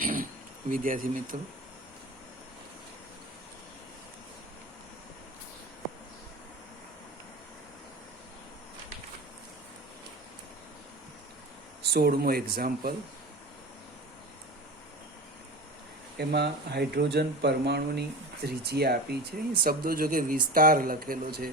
વિદ્યાર્થી મિત્રો, સોળમો એક્ઝામ્પલ. એમાં હાઇડ્રોજન પરમાણુની ત્રિજ્યા આપી છે. એ શબ્દો જો કે વિસ્તાર લખેલો છે,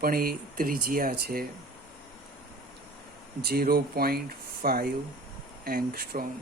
પણ એ ત્રિજ્યા છે 0.5 એંગસ્ટ્રોમ.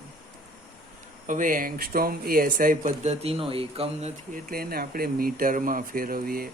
હવે એંગસ્ટ્રોમ એ એસઆઈ પદ્ધતિનો એકમ નથી, એટલે એને આપણે મીટરમાં ફેરવીએ.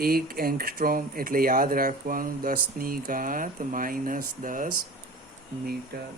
1 એંગસ્ટ્રોમ એટલે યાદ રાખવાનું 10⁻⁻10 મીટર.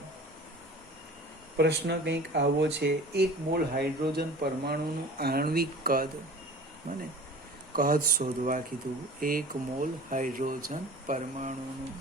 પ્રશ્ન કંઈક આવો છે, 1 મોલ હાઇડ્રોજન પરમાણુનું આણ્વિક કદ શોધવા કીધું. 1 મોલ હાઇડ્રોજન પરમાણુનું.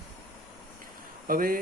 હવે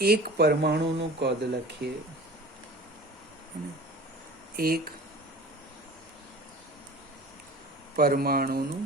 એક પરમાણુનું કદ લખીએ. 1 પરમાણુનું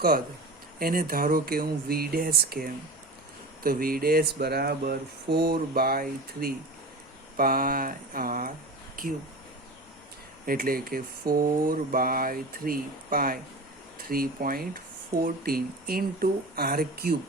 કદ, એને ધારો કે હું V' કેમ, તો V' બરાબર 4/3 πr³, એટલે કે 4/3 પાઈ 3.14 ઇન્ટુ r³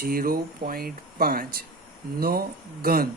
0.5 નો ઘન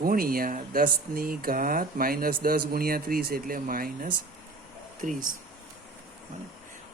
ગુણ્યા 10⁻−10 ગુણ્યા 30 એટલે -30,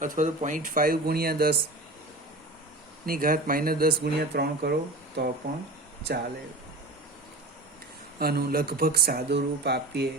અથવા તો 0.5 ગુણ્યા 10⁻−10 ગુણ્યા 3 કરો તો પણ ચાલે. આનું લગભગ સાદું રૂપ આપીએ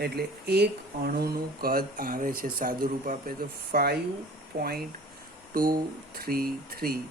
એટલે એક અણુનું કદ આવે છે. સાદું રૂપ આપે તો 5.233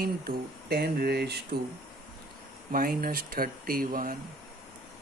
ઇન્ટુ 10⁻31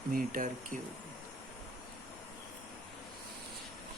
મીટર ક્યુબ.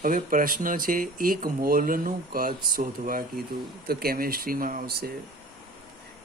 હવે પ્રશ્ન છે, 1 મોલનું કદ શોધવા કીધું. તો કેમેસ્ટ્રીમાં આવશે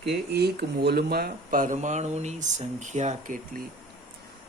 કે 1 મોલમાં પરમાણુની સંખ્યા કેટલી,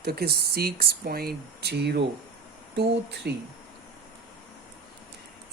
તો કે 6.023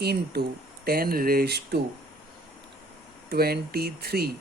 ઇન્ટુ 10⁻23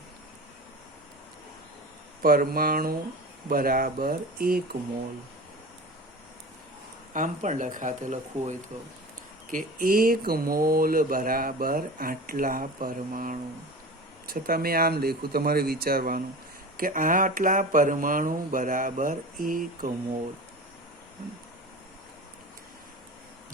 પરમાણુ બરાબર 1 મોલ. આમ પણ લખવું હોય તો કે 1 મોલ બરાબર આટલા પરમાણુ. છતાં મેં આમ લખ્યું, તમારે વિચારવાનું કે આટલા પરમાણુ બરાબર 1 મોલ.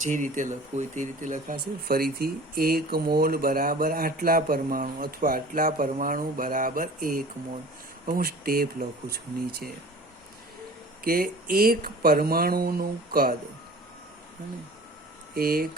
જે રીતે લખવું હોય તે રીતે લખાશે. ફરીથી 1 મોલ બરાબર આટલા પરમાણુ અથવા આટલા પરમાણુ બરાબર 1 મોલ. હું સ્ટેપ લખું છું નીચે કે 1 પરમાણુનું કદ, 1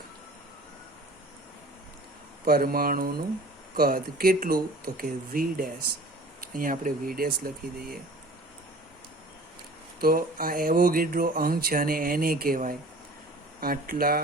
પરમાણુનું કદ કેટલું, તો કે V'. અહીંયા આપણે V' લખી દઈએ. તો આ એવોગેડ્રો અંક છે અને એને કહેવાય આટલા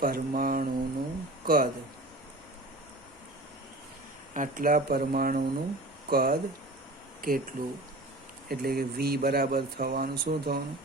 પરમાણુનું કદ. આટલા પરમાણુનું કદ કેટલું, એટલે કે V બરાબર થવાનું શું થવાનું,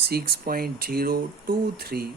6.023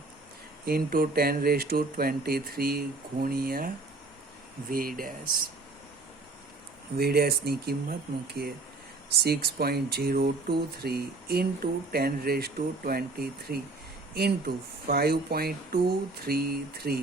ઇન્ટુ 10⁻23 ગુણ્યા V'. V' ની કિંમત મૂકીએ 6.023 ઇન્ટુ 10⁻23 ઇન્ટુ 5.233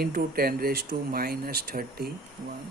ઇન્ટુ 10⁻31.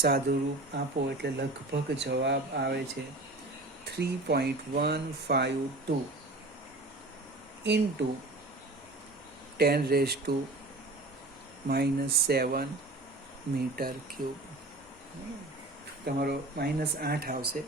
સાદું રૂપ આપો એટલે લગભગ જવાબ આવે છે 3.152 ઇન્ટુ 10⁻7 મીટર ક્યુબ. તમારો -8 આવશે.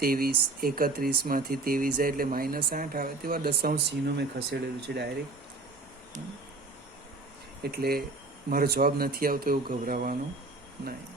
23 31માંથી 23 જાય એટલે -8 આવે. તેવા દશાંશ ચિહ્નો મેં ખસેડેલું છે ડાયરેક્ટ, એટલે મારો જવાબ નથી આવતો એવું ગભરાવાનું નહીં.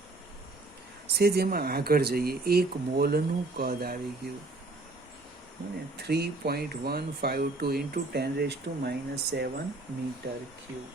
જેમાં આગળ જઈએ, 1 મોલનું કદ આવી ગયું 3.152 ઇન્ટુ 10⁻7 મીટર ક્યુબ.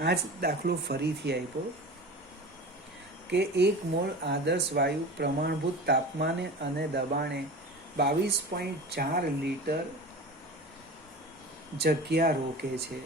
આ જ દાખલો ફરીથી આપ્યો કે 1 મોલ આદર્શ વાયુ પ્રમાણભૂત તાપમાને અને દબાણે 22.4 લિટર જગ્યા રોકે છે.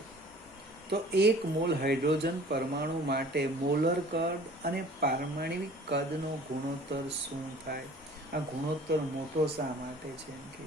તો 1 મોલ હાઇડ્રોજન પરમાણુ માટે મોલર કદ અને પારમાણિક કદનો ગુણોત્તર શું થાય? આ ગુણોત્તર મોટો શા માટે છે એમ કે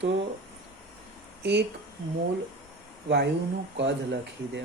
તો 1 મોલ વાયુનું કદ લખી દે.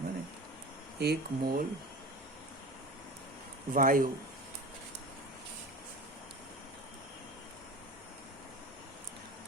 બને 1 મોલ વાયુ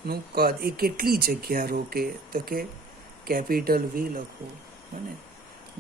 નું કદ એ કેટલી જગ્યા રોકે? તો કે કેપિટલ V લખો. બને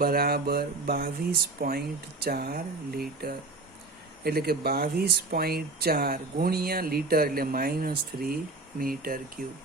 બરાબર 22.4 લીટર, એટલે કે 22.4 ગુણ્યા લીટર એટલે -3 મીટર ક્યુબ.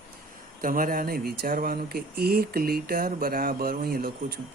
તમારે આને વિચારવાનું કે 1 લીટર બરાબર, હું અહીં લખું છું,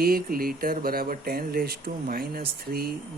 1 લીટર બરાબર 10⁻³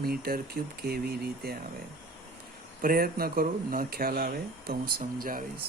મીટર ક્યુબ કેવી રીતે આવે? પ્રયત્ન કરો, ન ખ્યાલ આવે તો હું સમજાવીશ,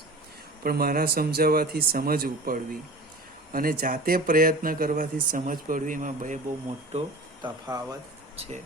પણ મારા સમજાવવાથી સમજ પડવી અને જાતે પ્રયત્ન કરવાથી સમજ પડવી, એમાં બહુ મોટો તફાવત છે.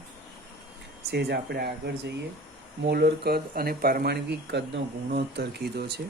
સેજ આપણે આગળ જઈએ. મોલર કદ અને પારમાણવિક કદનો ગુણોત્તર કીધો છે.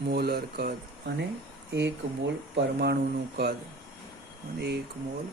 મોલર કદ અને 1 મોલ પરમાણુનું કદ, અને 1 મોલ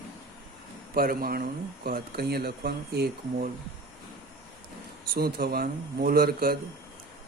પરમાણુનું કદ કહીએ લખવાનું. 1 મોલ શું થવાનું? મોલર કદ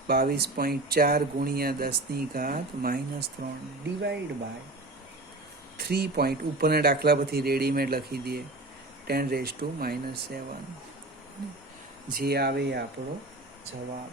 22.4 ગુણ્યા 10⁻³ ડિવાઈડ બાય 3. ઉપરના દાખલા પરથી રેડીમેડ લખી દઈએ 10⁻⁷. જે આવે એ આપણો જવાબ.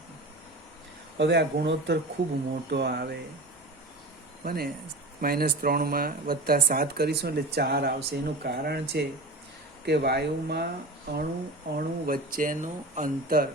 હવે આ ગુણોત્તર ખૂબ મોટો આવે, બને -3 +7 કરીશું એટલે 4 આવશે. એનું કારણ છે કે વાયુમાં અણુ વચ્ચેનું અંતર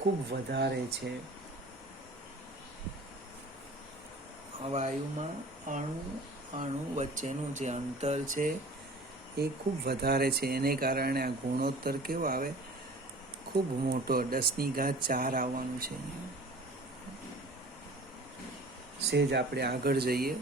ખૂબ વધારે છે. વાયુમાં અણુ વચ્ચેનું જે અંતર છે એ ખૂબ વધારે છે, એને કારણે આ ગુણોત્તર કેવો આવે? ખૂબ મોટો, 10⁻⁴ આવવાનું છે. સેજ આપણે આગળ જઈએ.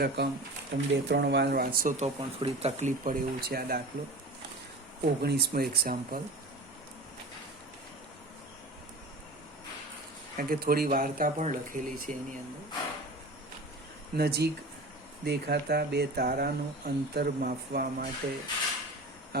રકમ તમે 2-3 વાર વાંચશો તો પણ થોડી તકલીફ પડે એવું છે આ દાખલો. 19મો એક્ઝામ્પલ, કારણ કે થોડી વાર્તા પણ લખેલી છે એની અંદર. નજીક દેખાતા 2 તારાનું અંતર માપવા માટે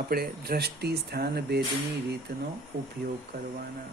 આપણે દ્રષ્ટિ સ્થાન ભેદની રીતનો ઉપયોગ કરવાના.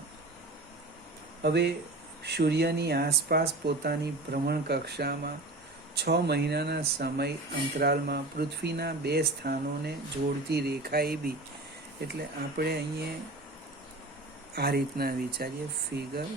હવે સૂર્યની આસપાસ પોતાની ભ્રમણ કક્ષામાં 6 મહિનાના સમય અંતરાલમાં પૃથ્વીના 2 સ્થાનોને જોડતી રેખા AB, એટલે આપણે અહીંયા આ રીતના વિચારીએ ફિગર,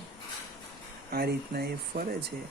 આ રીતના એ ફરે છે,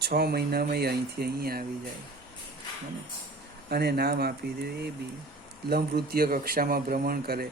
6 મહિનામાં એ અહીંથી અહીં આવી જાય, અને નામ આપી દે AB. લંબવૃત્તીય કક્ષામાં ભ્રમણ કરે,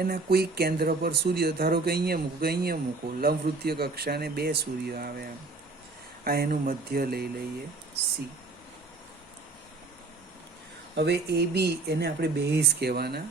એના કોઈ કેન્દ્ર પર સૂર્ય, ધારો કે અહીંયા મૂકો, લંબવૃત્તીય કક્ષાને 2 સૂર્ય આવે, આ એનું મધ્ય લઈ લઈએ C. હવે AB એને આપણે બેઝ કહેવાના,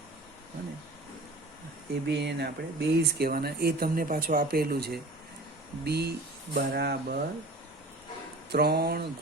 AB એને આપણે બેઝ કહેવાના. એ તમને પાછું આપેલું છે, B બરાબર 3 ×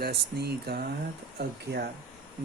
10⁻11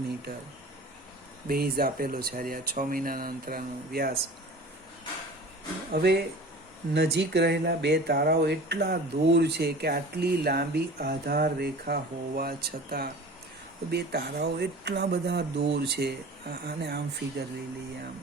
મીટર. બેઝ આપેલો છે, આ 6 મહિનાના અંતરાનો વ્યાસ. હવે નજીક રહેલા 2 તારાઓ એટલા દૂર છે કે આટલી લાંબી આધાર રેખા હોવા છતાં 2 તારાઓ એટલા બધા દૂર છે. આને આમ ફિગર લઈ લઈએ, આમ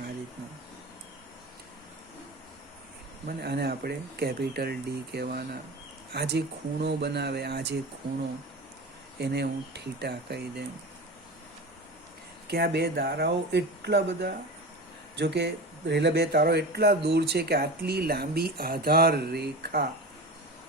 આ રીતના, મને આને આપણે કેપિટલ D કહેવાના. આ જે ખૂણો બનાવે, આ જે ખૂણો, એને હું થીટા કહી દઉં. કે આ 2 તારાઓ એટલા બધા, જો કે રહેલા 2 તારાઓ એટલા દૂર છે કે આટલી લાંબી આધાર રેખા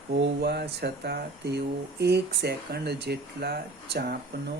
હોવા છતાં તેઓ 1 સેકન્ડ જેટલા ચાપનો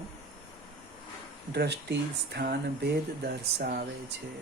દ્રષ્ટિ સ્થાન ભેદ દર્શાવે છે.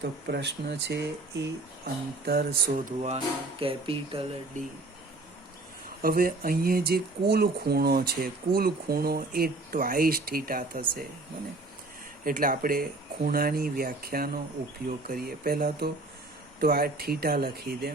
તો પ્રશ્ન છે એ અંતર શોધવાનો, કેપિટલ D. હવે અહીંયા જે કુલ ખૂણો છે, કુલ ખૂણો એ θ થશે, બને એટલે આપણે ખૂણાની વ્યાખ્યાનો ઉપયોગ કરીએ. પહેલાં તો θ લખી દે,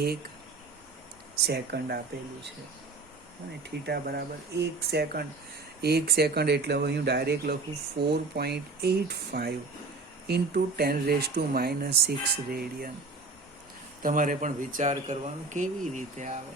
1 સેકન્ડ આપેલું છે, અને θ બરાબર 1 સેકન્ડ. 1 સેકન્ડ એટલે હવે હું ડાયરેક્ટ લખું 4.85 × 10⁻⁶ રેડિયન. તમારે પણ વિચાર કરવાનો કેવી રીતે આવે.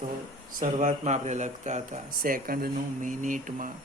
તો શરૂઆતમાં આપણે લખતા હતા સેકન્ડનું મિનિટમાં,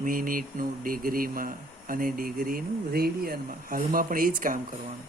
મિનિટનું ડિગ્રીમાં અને ડિગ્રીનું રેડિયનમાં. હાલમાં પણ એ જ કામ કરવાનું.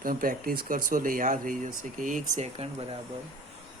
તમે પ્રેક્ટિસ કરશો એટલે યાદ રહી જશે કે 1 સેકન્ડ બરાબર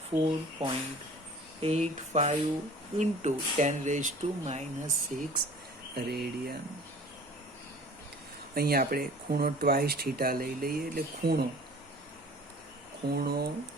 4.85 ઇન્ટુ 10⁻⁻6 રેડિયન. અહીંયા આપણે ખૂણો ટ્વાઇસ થીટા લઈ લઈએ એટલે ખૂણો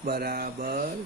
બરાબર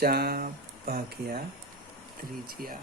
4/3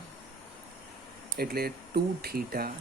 એટલે 2 થીટા.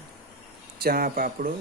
ચાપ આપણો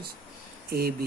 AB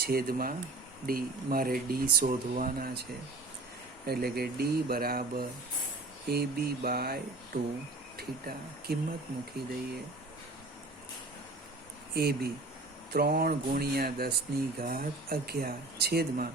છેદમાં D. મારે D શોધવાના છે એટલે કે D બરાબર AB/2 થીટા. કિંમત મૂકી દઈએ. AB 3×10⁻11 છેદમાં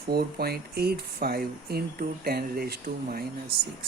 4.85 ઇન્ટુ 10⁻⁻6.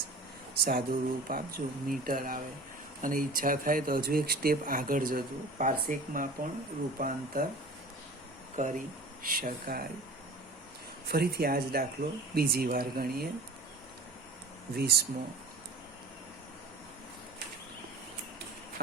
સાદું રૂપ આપજો, મીટર આવે. અને ઈચ્છા થાય તો હજુ એક સ્ટેપ આગળ જતું પાર્સેકમાં પણ રૂપાંતર કરી શકાય. ફરીથી આ જ દાખલો બીજી વાર ગણીએ. 20મો.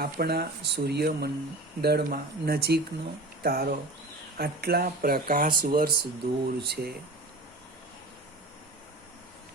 આપણા સૂર્યમંડળમાં નજીકનો તારો આટલા પ્રકાશ વર્ષ દૂર છે.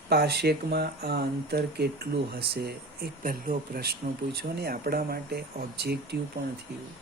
પાર્સેકમાં આ અંતર કેટલું હશે? એક પહેલો પ્રશ્ન પૂછો અને આપણા માટે ઓબ્જેક્ટિવ પણ થયું.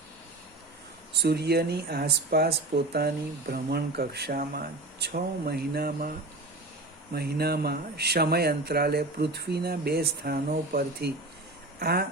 સૂર્યની આસપાસ પોતાની ભ્રમણ કક્ષામાં 6 મહિનામાં સમય અંતરાલે પૃથ્વીના 2 સ્થાનો પરથી આ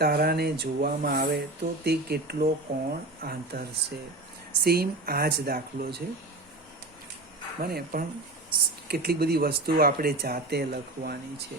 તારાને જોવામાં આવે તો તે કેટલો કોણ આંતરશે? સેમ આ જ દાખલો છે મને, પણ કેટલીક બધી વસ્તુઓ આપણે જાતે લખવાની છે.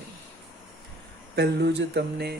પહેલું જ તમને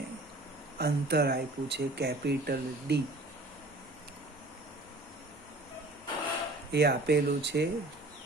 અંતર આપ્યું છે કેપિટલ D. એ આપેલું છે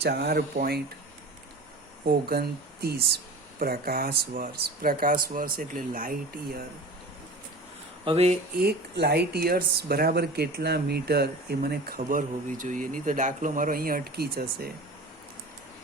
4.29 પ્રકાશ વર્ષ. પ્રકાશ વર્ષ એટલે લાઇટ યર. હવે 1 લાઇટ યર્સ બરાબર કેટલા મીટર એ મને ખબર હોવી જોઈએ, નહીં તો દાખલો મારો અહીંયા અટકી જશે.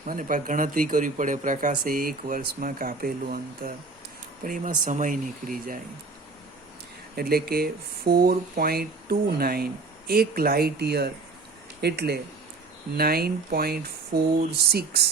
મને ગણતરી કરવી પડે પ્રકાશે 1 વર્ષમાં કાપેલું અંતર, પણ એમાં સમય નીકળી જાય. એટલે કે 4.29 1 લાઇટ યર એટલે 9.46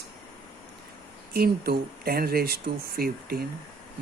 ઇન્ટુ 10⁻15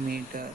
મીટર.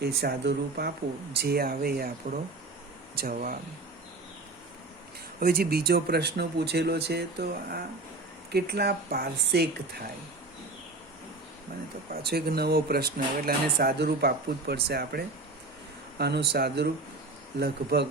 એ સાદું રૂપ આપો, જે આવે એ આપણો જવાબ. હવે જે બીજો પ્રશ્ન પૂછેલો છે તો આ કેટલા પાર્સેક થાય? મને તો પાછો એક નવો પ્રશ્ન આવે એટલે આને સાદુરૂપ આપવું જ પડશે આપણે. આનું સાદુરૂપ લગભગ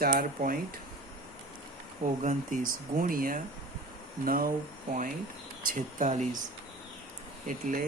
4.29 ગુણ્યા 9.46 એટલે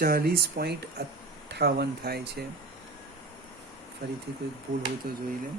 40.58 થાય છે. ફરીથી કોઈ ભૂલ હોય તો જોઈ લો.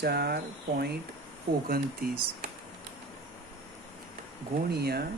4.29 ગુણ્યા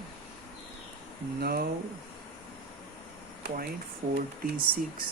9.46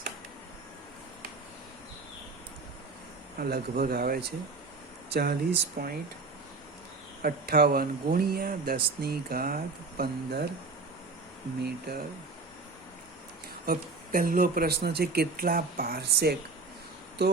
આ લગભગ આવે છે 40.58 ગુણ્યા 10⁻15 મીટર. પહેલો પ્રશ્ન છે કેટલા પાર્સેક? તો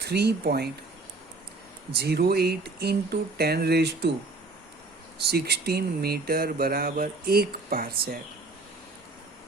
3.08 ઇન્ટુ 10⁻16 મીટર બરાબર 1 પાર્સેક.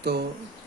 તો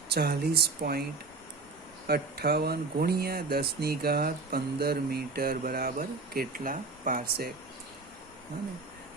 40.58 ગુણ્યા 10⁻15 મીટર બરાબર કેટલા પાર્સેક?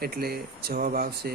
એટલે જવાબ આવશે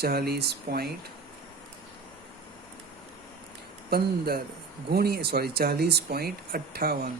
40.58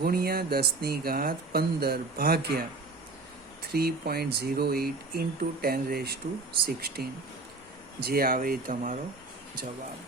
ગુણ્યા 10⁻15 ભાગ્યા 3.08 ઇન્ટુ 10⁻16, જે આવે એ તમારો જવાબ.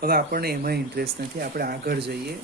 હવે આપણને એમાં ઇન્ટરેસ્ટ નથી, આપણે આગળ જઈએ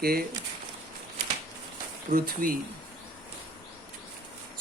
કે પૃથ્વી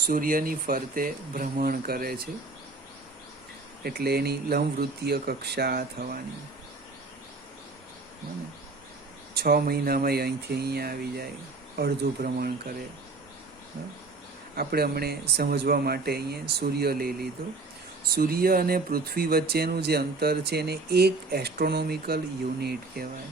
સૂર્યની ફરતે ભ્રમણ કરે છે એટલે એની લંબવૃત્તીય કક્ષા થવાની. 6 મહિનામાં અહીંથી અહીંયા આવી જાય, અડધું ભ્રમણ કરે. આપણે હમણે સમજવા માટે અહીંયા સૂર્ય લઈ લીધો. સૂર્ય અને પૃથ્વી વચ્ચેનું જે અંતર છે એને 1 એસ્ટ્રોનોમિકલ યુનિટ કહેવાય.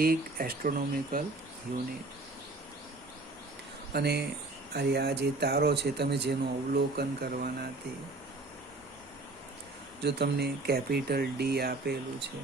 1 એસ્ટ્રોનોમિકલ યુનિટ. અને આ જે તારો છે તમે જેનું અવલોકન કરવાના તે, જો તમને કેપિટલ ડી આપેલું છે,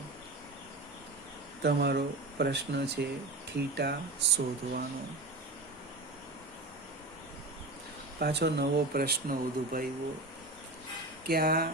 તમારો પ્રશ્ન છે થીટા શોધવાનો. પાછો નવો પ્રશ્ન ઉદ્ભવ્યો કે આ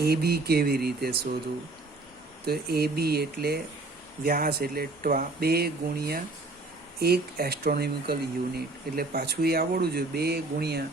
AB કેવી રીતે શોધવું? તો AB એટલે વ્યાસ એટલે 2 ગુણ્યા 1 એસ્ટ્રોનોમિકલ યુનિટ, એટલે પાછું એ આવડવું જોઈએ. 2 ગુણ્યા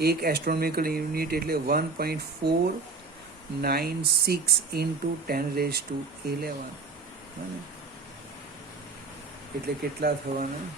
1 એસ્ટ્રોનોમિકલ યુનિટ એટલે 1.496 ઇન્ટુ 10⁻11. એટલે કેટલા થવાના?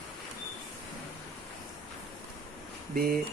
2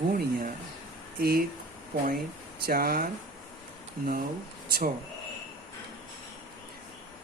ગુણ્યા 1.496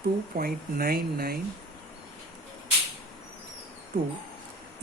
2.992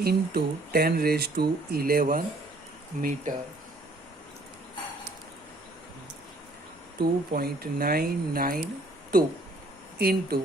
ઇન્ટુ 10⁻11 મીટર. 2.992 into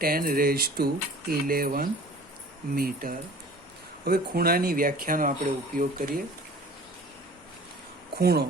10⁻11 metre. હવે ખૂણાની વ્યાખ્યાનો આપણે ઉપયોગ કરીએ. ખૂણો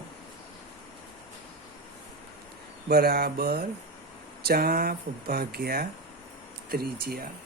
બરાબર ચાપ ભાગ્યા ત્રિજ્યા,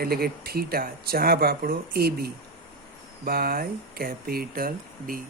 એટલે કે થીટા ચાપ આપણો AB by capital D.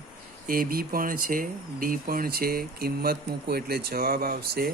AB પણ છે, ડી પણ છે, કિંમત મૂકો એટલે જવાબ આવશે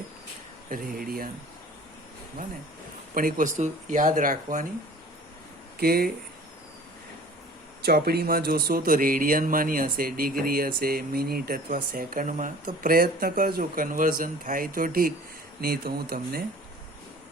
રેડિયન. બને. પણ એક વસ્તુ યાદ રાખવાની કે ચોપડીમાં જોશો તો રેડિયનમાંની હશે, ડિગ્રી હશે, મિનિટ અથવા સેકન્ડમાં. તો પ્રયત્ન કરજો, કન્વર્ઝન થાય તો ઠીક, નહીં તો હું તમને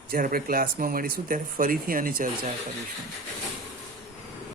જ્યારે આપણે ક્લાસમાં મળીશું ત્યારે ફરીથી આની ચર્ચા કરીશું.